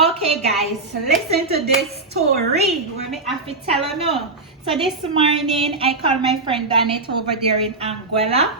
Okay guys, listen to this story. Let me have to tell you now. So this morning I called my friend Danette over there in Anguilla.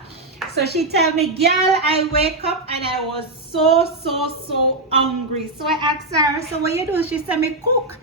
So she tell me, girl, I wake up and I was so hungry. So I asked her, so what you do? She said, me cook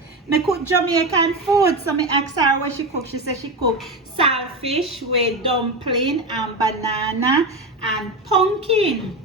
Jamaican food. So me asked her what she cook. She said she cook saltfish with dumpling and banana and pumpkin.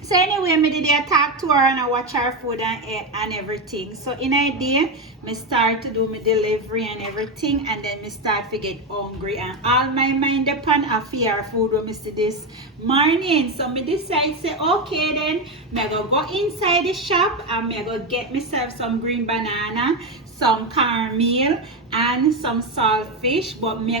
So anyway, me did talk to her and I watch her food and everything. So in a day, me start to do my delivery and everything, and then me start to get hungry and all my mind upon a fear food when me see this morning. So me decide say okay then, me go inside the shop and me go get myself some green banana, some caramel and some saltfish, but me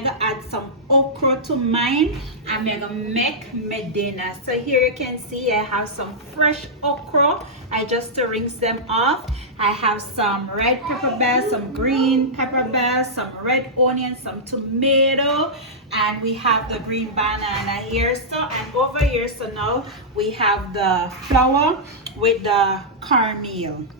gonna add some okra to mine and me gonna make my dinner. So here you can see I have some fresh okra. I just to rinse them off. I have some red pepper bells, some green pepper bells, some red onion, some tomato, and we have the green banana here. So and over here, so now we have the flour with the caramel.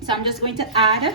So I'm just going to add,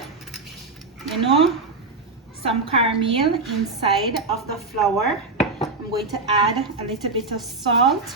some caramel inside of the flour. I'm going to add a little bit of salt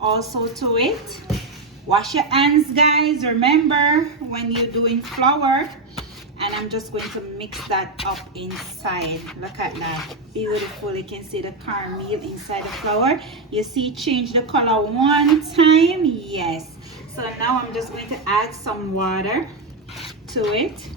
also to it. Wash your hands, guys, remember when you're doing flour. And I'm just going to mix that up inside. Look at that, beautiful. You can see the caramel inside the flour. You see change the color one time. Yes, so now I'm just going to add some water to it,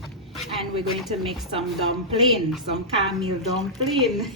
and we're going to make some dumpling, some caramel dumpling.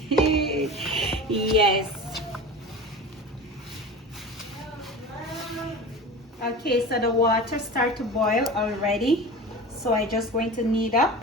Yes. Okay, so the water start to boil already, so I just going to knead up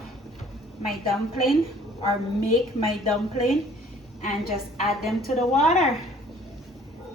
my dumpling or make my dumpling and just add them to the water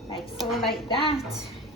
like so, like that.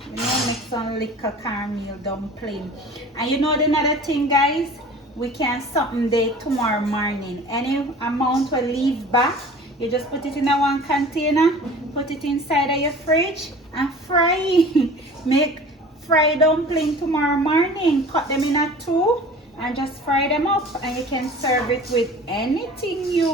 Make some little caramel dumpling. And another thing, guys, we can something day tomorrow morning. Any amount we leave back, you just put it in a one container, put it inside of your fridge and fry. Make fried dumpling tomorrow morning. Cut them in a two and just fry them up, and you can serve it with anything you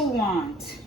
want.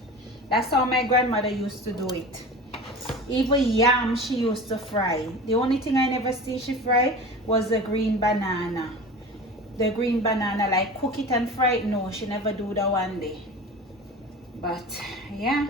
That's how my grandmother used to do it. Even yam she used to fry. The only thing I never see she fry was the green banana. The green banana, like cook it and fry it, no, she never do that one day. But yeah.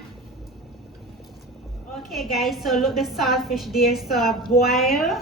Okay guys, so look, the saltfish there, so boil.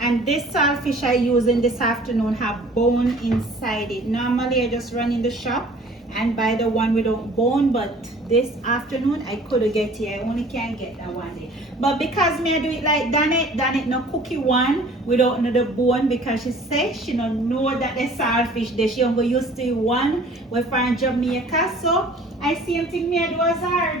And this saltfish I using this afternoon have bone inside it. Normally I just run in the shop and buy the one without bone, but this afternoon I couldn't get it. I only can get that one day. But because me I do it like Danette no cookie one without the bone, because she says she don't know that the saltfish there. She only used to one we from Jamaica. So I same thing me I do as her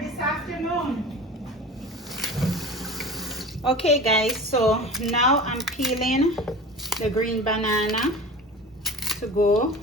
this afternoon. Okay guys, so now I'm peeling the green banana to go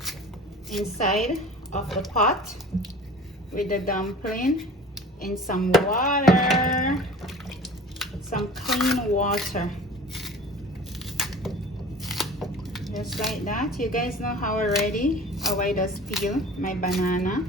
inside of the pot with the dumpling in some water, some clean water, just like that. You guys know how I just peel my banana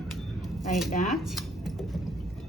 like that.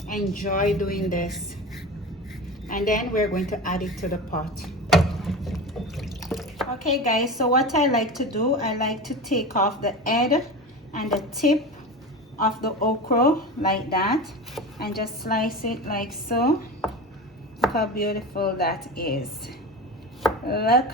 Enjoy doing this. And then we're going to add it to the pot. Okay guys, so what I like to do, I like to take off the head and the tip of the okra like that and just slice it like so. Look how beautiful that is. Look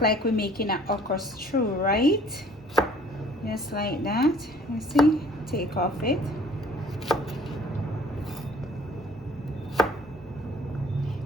like we're making an okra stew, right? Just like that. You see, take off it.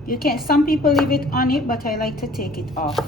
You can, some people leave it on it, but I like to take it off.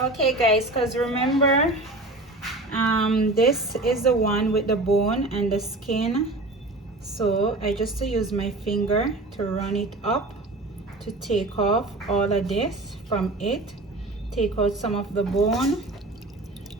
Okay guys, because remember, this is the one with the bone and the skin. So I just use my finger to run it up to take off all of this from it. Take out some of the bone.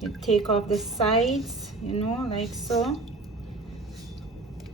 You take off the sides, like so.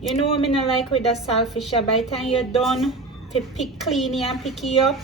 I mean, like with the saltfish, by the time you're done pick clean and pick it up,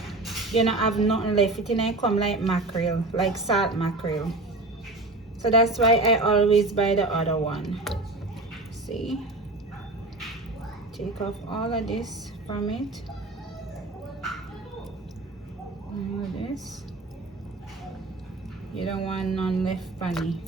you don't have nothing left. It and come like mackerel, like salt mackerel. So that's why I always buy the other one. See? Take off all of this from it. All this. You don't want none left funny.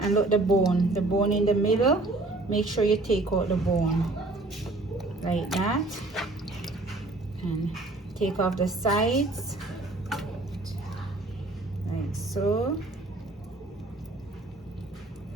And look, the bone in the middle, make sure you take out the bone like that, and take off the sides like so.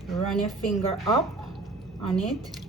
Run your finger up on it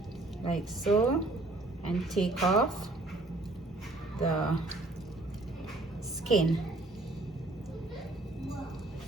like so, and take off the skin.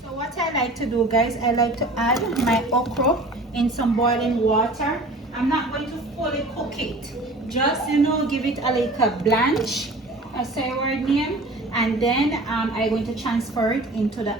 So what I like to do, guys, I like to add my okra in some boiling water. I'm not going to fully cook it, just, you know, give it a little blanch, I say word name, and then I'm going to transfer it into the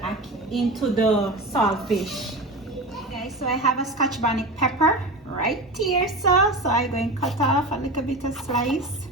saltfish. Okay, guys, so I have a Scotch bonnet pepper right here, so I'm going to cut off a little bit of slice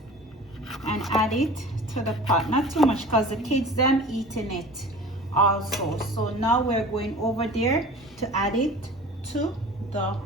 and add it to the pot. Not too much because the kids them eating it also. So now we're going over there to add it to the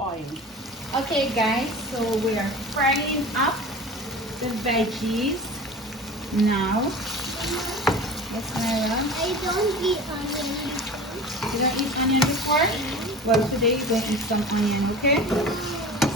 oil. Okay guys, so we are frying up the veggies now. Yes, Myra? I don't eat onion before. You don't eat onion before? Well, today you're going to eat some onion, okay?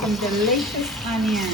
Some delicious onion.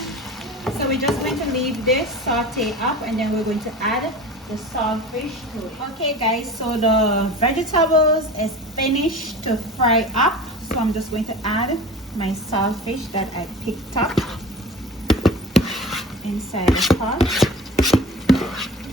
So we're just going to leave this saute up, and then we're going to add the saltfish to it. Okay guys, so the vegetables is finished to fry up. So I'm just going to add my saltfish that I picked up inside the pot.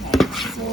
Like so.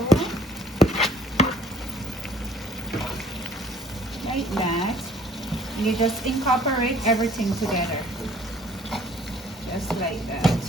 Like that. And you just incorporate everything together. Just like that.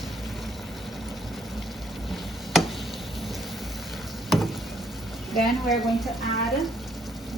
Then we're going to add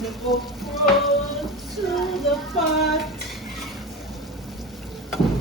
the okra to the pot.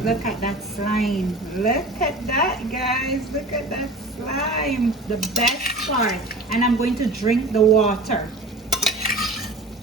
Look at that slime. Look at that, guys. Look at that slime. The best part. And I'm going to drink the water.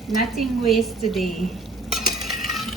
Nothing waste today.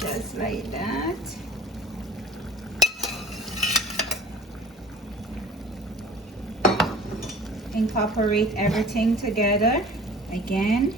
Just like that. Incorporate everything together again.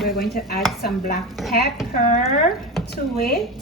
We're going to add some black pepper to it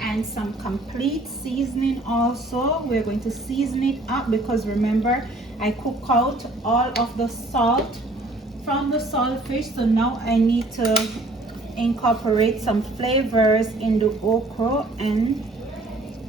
and some complete seasoning also. We're going to season it up because remember I cook out all of the salt from the saltfish, so now I need to incorporate some flavors in the okra and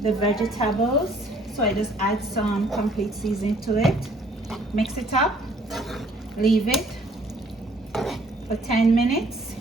the vegetables. So I just add some complete seasoning to it, mix it up, leave it for 10 minutes,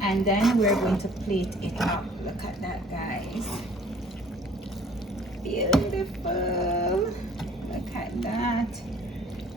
and then we're going to plate it up. Look at that, guys. Beautiful. Look at that.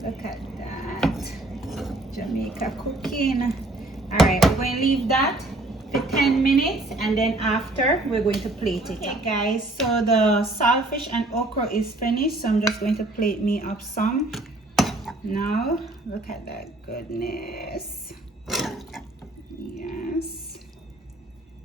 Look at that. Jamaica cooking. All right, we're going to leave that for 10 minutes, and then after we're going to plate it. Okay guys, so the saltfish and okra is finished, so I'm just going to plate me up some now. Look at that goodness. Yes.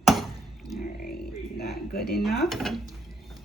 All right, that good enough.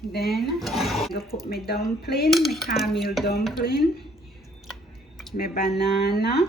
Then I'm gonna put my dumpling, my caramel dumpling, my banana.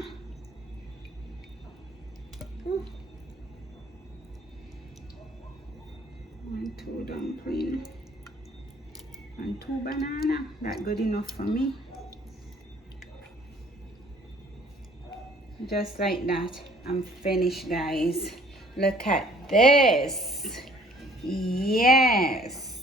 Ooh. 1, 2 dumpling and 2 banana. That good enough for me. Just like that, I'm finished, guys. Look at this. Yes.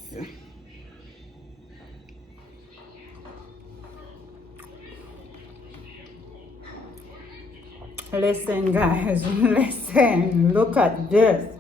Listen, guys, listen. Look at this.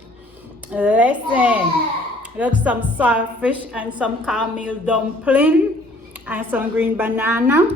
Listen. Look, some saltfish and some caramel dumpling and some green banana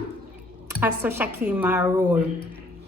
and some shakima roll.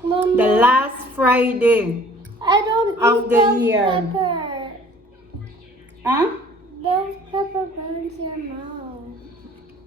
Mama, the last Friday I don't of eat the year. pepper. Huh? Those pepper burns your mouth.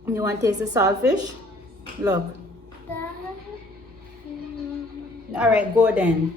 You want to taste the saltfish? Look. Alright, go then.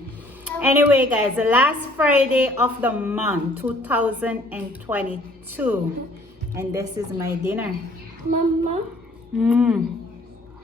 Anyway, guys, the last Friday of the month, 2022. And this is my dinner. Mama, Mmm.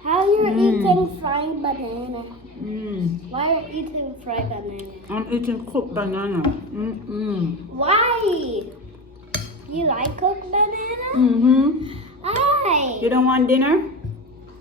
how you eating fried banana? Mmm. Why are you eating fried banana? I'm eating cooked banana. Why? You like cooked banana? Why? You don't want dinner?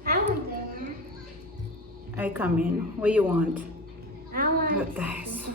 I want dinner. I come in. What you want? I want. Look, guys.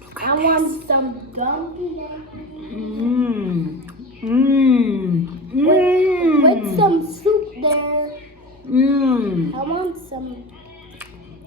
Look I at want this. some dumpling. With some soup there. I want some.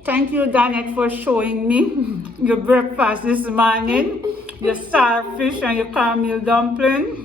Thank you, Danette, for showing me your breakfast this morning. Your starfish and your caramel dumpling.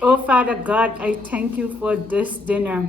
Oh, Father God, I thank you for this dinner.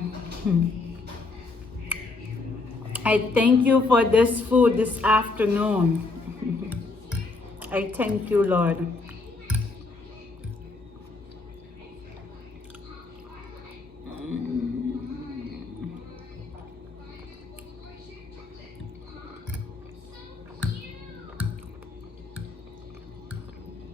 I thank you for this food this afternoon. I thank you, Lord.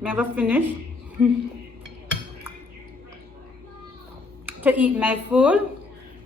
Never finish to eat my food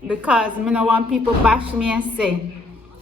because I don't want people bash me and say,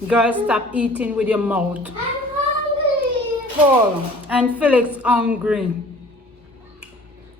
girl, stop eating with your mouth I'm hungry. full and Felix hungry.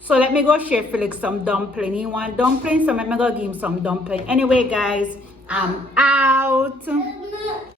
So let me go share Felix some dumpling. He want dumpling, so let me go give him some dumpling. Anyway, guys, I'm out.